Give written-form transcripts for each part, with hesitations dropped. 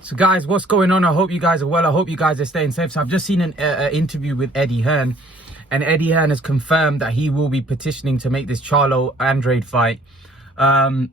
So guys, what's going on? I hope you guys are well. I hope you guys are staying safe. So I've just seen an interview with Eddie Hearn, and Eddie Hearn has confirmed that he will be petitioning to make this Charlo Andrade fight. I've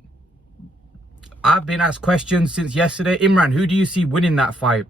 been asked questions since yesterday. Imran, who do you see winning that fight?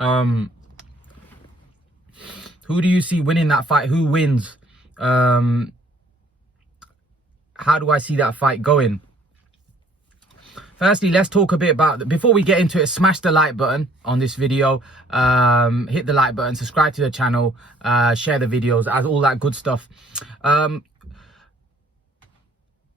Who do you see winning that fight? Who wins? How do I see that fight going? Firstly, let's talk a bit about, before we get into it, smash the like button on this video, hit the like button, subscribe to the channel, share the videos, all that good stuff.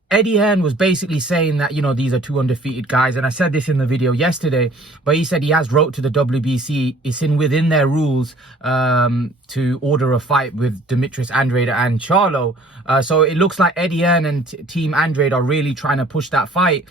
Eddie Hearn was basically saying that, you know, these are two undefeated guys, and I said this in the video yesterday, but he said he has wrote to the WBC. It's within their rules to order a fight with Demetrius Andrade and Charlo. So it looks like Eddie Hearn and Team Andrade are really trying to push that fight.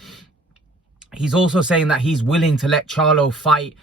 He's also saying that he's willing to let Charlo fight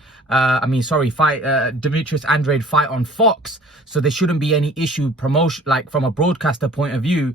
Demetrius Andrade fight on Fox, so there shouldn't be any issue promotion, like from a broadcaster point of view.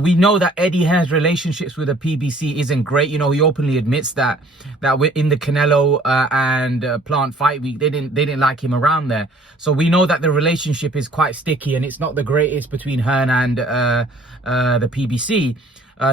We know that Eddie Hearn's relationships with the PBC isn't great. You know, he openly admits that we're in the Canelo and Plant fight week, they didn't like him around there. So we know that the relationship is quite sticky, and it's not the greatest between Hearn and the PBC.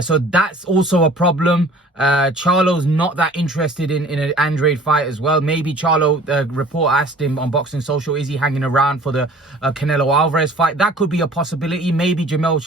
So that's also a problem. Charlo's not that interested in an Andrade fight as well. Maybe Charlo, the reporter asked him on Boxing Social, is he hanging around for the Canelo Alvarez fight? That could be a possibility. Maybe Charlo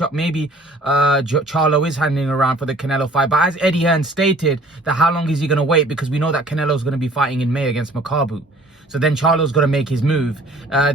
is hanging around for the Canelo fight. But as Eddie Hearn stated, that how long is he going to wait? Because we know that Canelo's going to be fighting in May against Makabu. So then Charlo's going to make his move.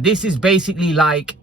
This is basically like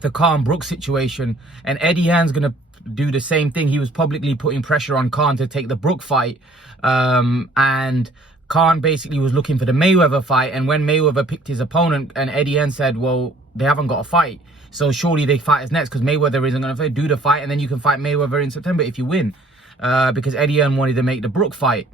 the Khan Brooks situation, and Eddie Hearn's going to do the same thing. He was publicly putting pressure on Khan to take the Brook fight, and Khan basically was looking for the Mayweather fight, and when Mayweather picked his opponent, and Eddie Hearn said, well, they haven't got a fight, so surely they fight us next, because Mayweather isn't going to do the fight, and then you can fight Mayweather in September if you win, because Eddie Hearn wanted to make the Brook fight,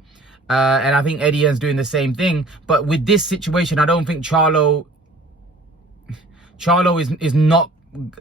and I think Eddie Hearn's doing the same thing. But with this situation, I don't think Charlo is not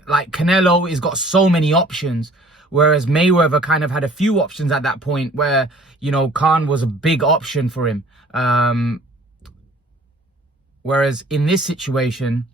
like Canelo. Has got so many options, whereas Mayweather kind of had a few options at that point, where, you know, Khan was a big option for him. Whereas in this situation,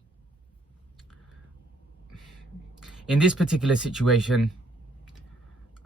in this particular situation,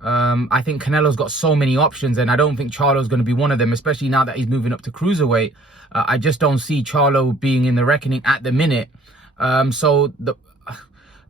I think Canelo's got so many options, and I don't think Charlo's going to be one of them, especially now that he's moving up to cruiserweight. I just don't see Charlo being in the reckoning at the minute.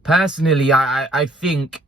Personally, I think,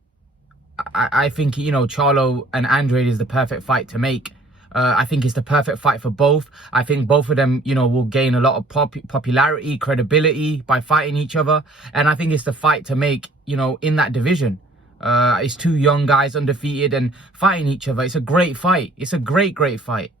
you know, Charlo and Andrade is the perfect fight to make. I think it's the perfect fight for both. I think both of them, you know, will gain a lot of popularity, credibility by fighting each other. And I think it's the fight to make, you know, in that division. It's two young guys undefeated and fighting each other. It's a great fight. It's a great fight.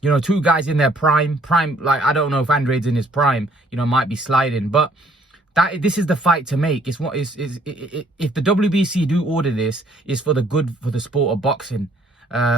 You know, two guys in their prime, like, I don't know if Andrade's in his prime, you know, might be sliding, but this is the fight to make. It's what if the WBC do order this, it's for the good for the sport of boxing.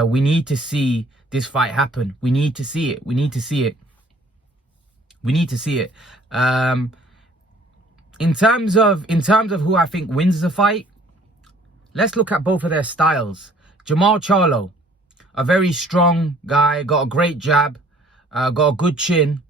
We need to see this fight happen. We need to see it. We need to see it. We need to see it. In terms of who I think wins the fight, let's look at both of their styles. Jermall Charlo, a very strong guy, got a great jab, got a good chin.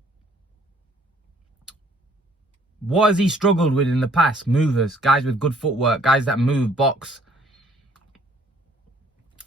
What has he struggled with in the past? Movers, guys with good footwork, guys that move, box.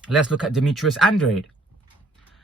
Let's look at Demetrius Andrade.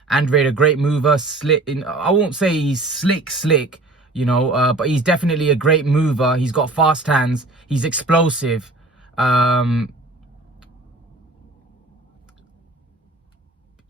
Andrade, a great mover, slick. I won't say he's slick, you know, but he's definitely a great mover. He's got fast hands. He's explosive.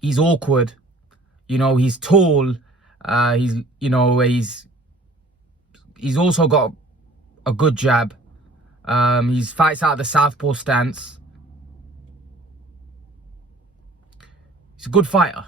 He's awkward. You know, he's tall. He's also got a good jab. He fights out of the southpaw stance. He's a good fighter,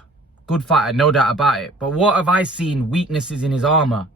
no doubt about it. But what have I seen? Weaknesses in his armor,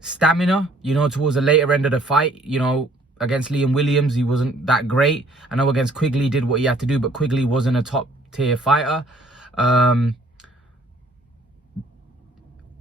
stamina. You know, towards the later end of the fight, you know, against Liam Williams, he wasn't that great. I know against Quigley, he did what he had to do, but Quigley wasn't a top tier fighter.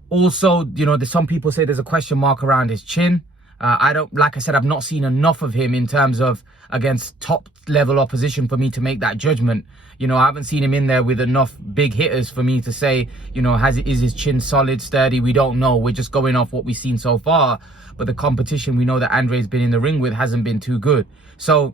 Also, you know, some people say there's a question mark around his chin. Like I said, I've not seen enough of him in terms of against top level opposition for me to make that judgment. You know, I haven't seen him in there with enough big hitters for me to say, you know, is his chin solid, sturdy? We don't know. We're just going off what we've seen so far. But the competition we know that Andrade's been in the ring with hasn't been too good. So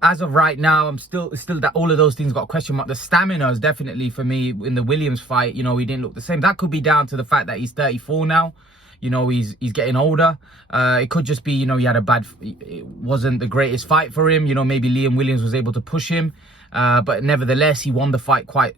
as of right now, I'm still that all of those things got question mark. The stamina is definitely for me in the Williams fight. You know, he didn't look the same. That could be down to the fact that he's 34 now. You know, he's getting older. It could just be, you know, it wasn't the greatest fight for him. You know, maybe Liam Williams was able to push him. But nevertheless, he won the fight quite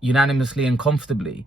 unanimously and comfortably.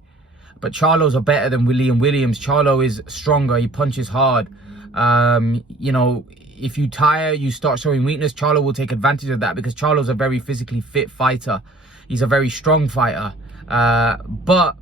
But Charlo's are better than Liam Williams. Charlo is stronger. He punches hard. You know, if you tire, you start showing weakness. Charlo will take advantage of that because Charlo's a very physically fit fighter. He's a very strong fighter. But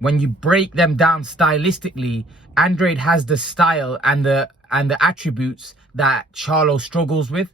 when you break them down stylistically, Andrade has the style and the attributes that Charlo struggles with.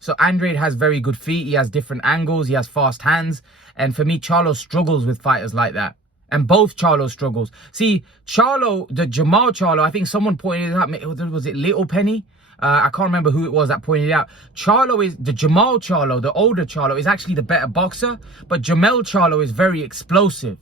So Andrade has very good feet. He has different angles. He has fast hands. And for me, Charlo struggles with fighters like that. And both Charlo struggles. See, Charlo, the Jermall Charlo, I think someone pointed it out. Was it Little Penny? I can't remember who it was that pointed it out. The Jermall Charlo, the older Charlo, is actually the better boxer. But Jermall Charlo is very explosive.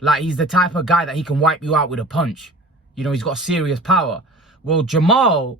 Like, he's the type of guy that he can wipe you out with a punch. You know, he's got serious power. Well, Jermall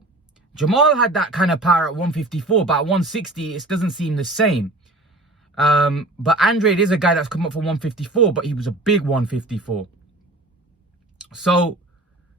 had that kind of power at 154, but at 160, it doesn't seem the same. But Andrade is a guy that's come up for 154, but he was a big 154. So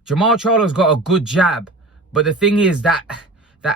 Jermall Charlo's got a good jab, but the thing is that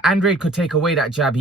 Andrade could take away that jab.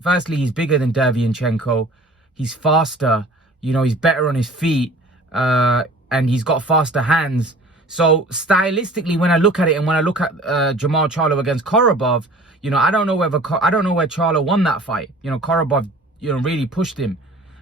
Firstly, he's bigger than Derevyanchenko. He's faster. You know, he's better on his feet, and he's got faster hands. So stylistically, when I look at it, and when I look at Jermall Charlo against Korobov, you know, I don't know where Charlo won that fight. You know, Korobov, you know, really pushed him,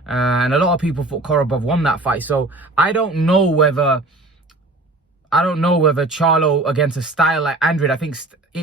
and a lot of people thought Korobov won that fight. So I don't know whether Charlo against a style like Andrade.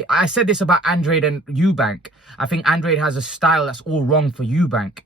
I said this about Andrade and Eubank. I think Andrade has a style that's all wrong for Eubank.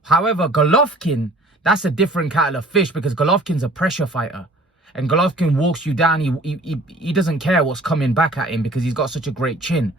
However, Golovkin, that's a different kettle of fish because Golovkin's a pressure fighter. And Golovkin walks you down. He doesn't care what's coming back at him because he's got such a great chin.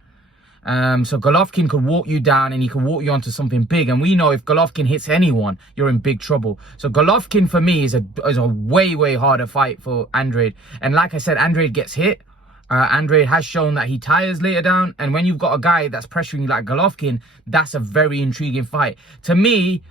So Golovkin could walk you down and he could walk you onto something big. And we know if Golovkin hits anyone, you're in big trouble. So Golovkin for me is a way, way harder fight for Andrade. And like I said, Andrade gets hit. Andrade has shown that he tires later down. And when you've got a guy that's pressuring you like Golovkin, that's a very intriguing fight. To me,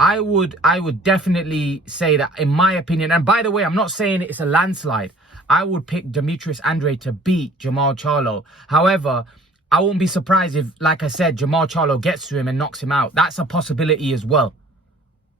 I would definitely say that, in my opinion, and by the way, I'm not saying it's a landslide. I would pick Demetrius Andrade to beat Jermall Charlo. However, I won't be surprised if, like I said, Jermall Charlo gets to him and knocks him out. That's a possibility as well,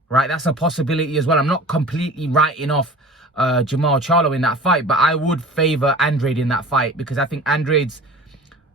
right? That's a possibility as well. I'm not completely writing off Jermall Charlo in that fight, but I would favor Andrade in that fight because I think Andrade's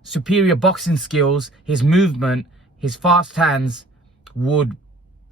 superior boxing skills, his movement, his fast hands would,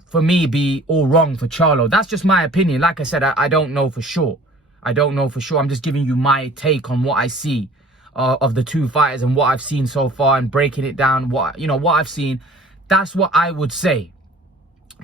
for me, be all wrong for Charlo. That's just my opinion. Like I said, I don't know for sure. I don't know for sure. I'm just giving you my take on what I see of the two fighters and what I've seen so far and breaking it down. What I've seen, that's what I would say.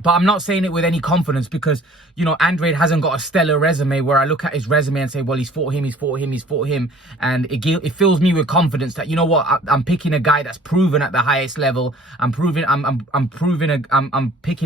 But I'm not saying it with any confidence because, you know, Andrade hasn't got a stellar resume where I look at his resume and say, well, he's fought him. And it fills me with confidence that, you know what, I'm picking a guy that's proven at the highest level. I'm picking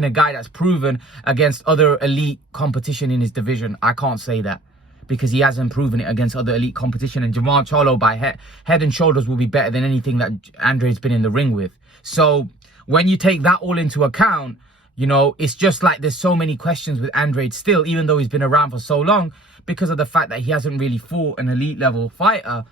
a guy that's proven against other elite competition in his division. I can't say that because he hasn't proven it against other elite competition. And Jermall Charlo by head and shoulders will be better than anything that Andrade's been in the ring with. So when you take that all into account, you know, it's just like there's so many questions with Andrade still, even though he's been around for so long, because of the fact that he hasn't really fought an elite level fighter.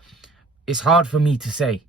It's hard for me to say,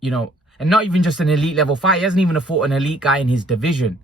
you know, and not even just an elite level fight. He hasn't even fought an elite guy in his division,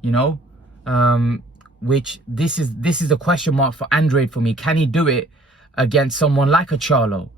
you know, which this is a question mark for Andrade for me. Can he do it against someone like a Charlo?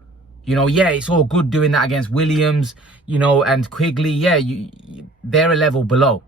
You know, yeah, it's all good doing that against Williams, you know, and Quigley. Yeah, they're a level below.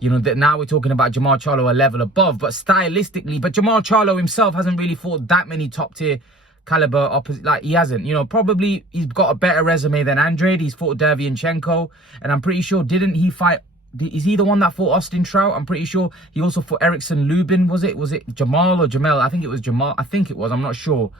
You know, that now we're talking about Jermall Charlo a level above, but stylistically, but Jermall Charlo himself hasn't really fought that many top tier caliber opposite. Like, he hasn't, you know, probably he's got a better resume than Andrade. He's fought Derevyanchenko, and I'm pretty sure, didn't he fight? Is he the one that fought Austin Trout? I'm pretty sure he also fought Erickson Lubin. Was it Jamal or Jamel? I think it was Jamal. I think it was. I'm not sure.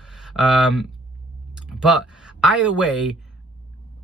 But either way,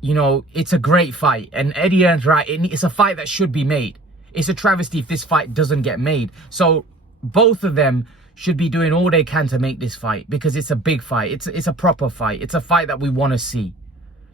you know, it's a great fight. And Eddie Hearn's right. It's a fight that should be made. It's a travesty if this fight doesn't get made. So both of them should be doing all they can to make this fight, because it's a big fight. It's a proper fight. It's a fight that we want to see.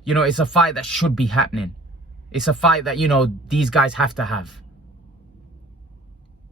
You know, it's a fight that should be happening. It's a fight that, you know, these guys have to have.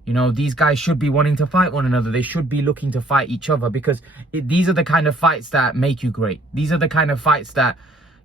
You know, these guys should be wanting to fight one another. They should be looking to fight each other, because these are the kind of fights that make you great. These are the kind of fights that,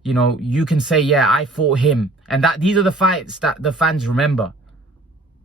you know, you can say, yeah, I fought him. And that these are the fights that the fans remember.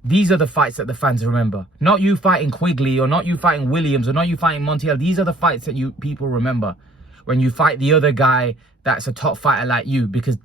These are the fights that the fans remember. Not you fighting Quigley, or not you fighting Williams, or not you fighting Montiel. These are the fights that people remember. When you fight the other guy that's a top fighter like you. Because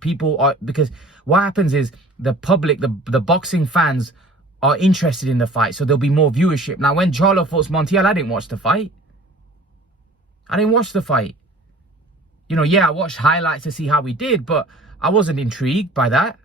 what happens is the public, the boxing fans are interested in the fight. So there'll be more viewership. Now, when Charlo fought Montiel, I didn't watch the fight. I didn't watch the fight. You know, yeah, I watched highlights to see how he did, but I wasn't intrigued by that.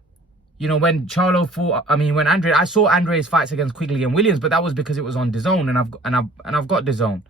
You know, when Charlo fought, when Andrade, I saw Andrade's fights against Quigley and Williams, but that was because it was on DAZN, and I've got DAZN.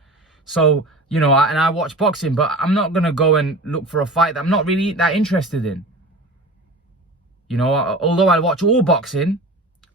So, you know, I watch boxing, but I'm not gonna go and look for a fight that I'm not really that interested in. You know, although I watch all boxing,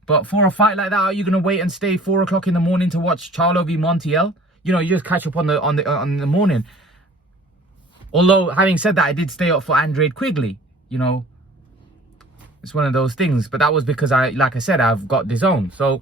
but for a fight like that, are you gonna wait and stay 4 o'clock in the morning to watch Charlo v Montiel? You know, you just catch up on the morning. Although, having said that, I did stay up for Andrade Quigley. You know, it's one of those things. But that was because like I said, I've got DAZN. So,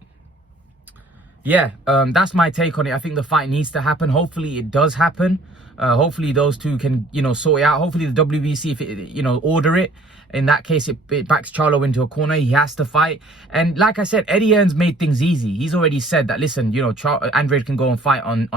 yeah, that's my take on it. I think the fight needs to happen. Hopefully, it does happen. Hopefully, those two can, you know, sort it out. Hopefully, the WBC, if it, you know, order it. In that case, it backs Charlo into a corner. He has to fight. And like I said, Eddie Hearn's made things easy. He's already said that, listen, you know, Andrade can go and fight on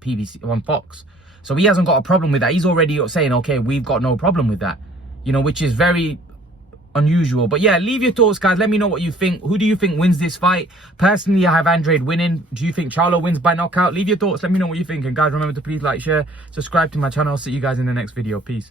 PBC, on Fox. So he hasn't got a problem with that. He's already saying, okay, we've got no problem with that. You know, which is very unusual. But yeah, leave your thoughts, guys. Let me know what you think. Who do you think wins this fight? Personally, I have Andrade winning. Do you think Charlo wins by knockout? Leave your thoughts. Let me know what you think. And guys, remember to please like, share, subscribe to my channel. I'll see you guys in the next video. Peace.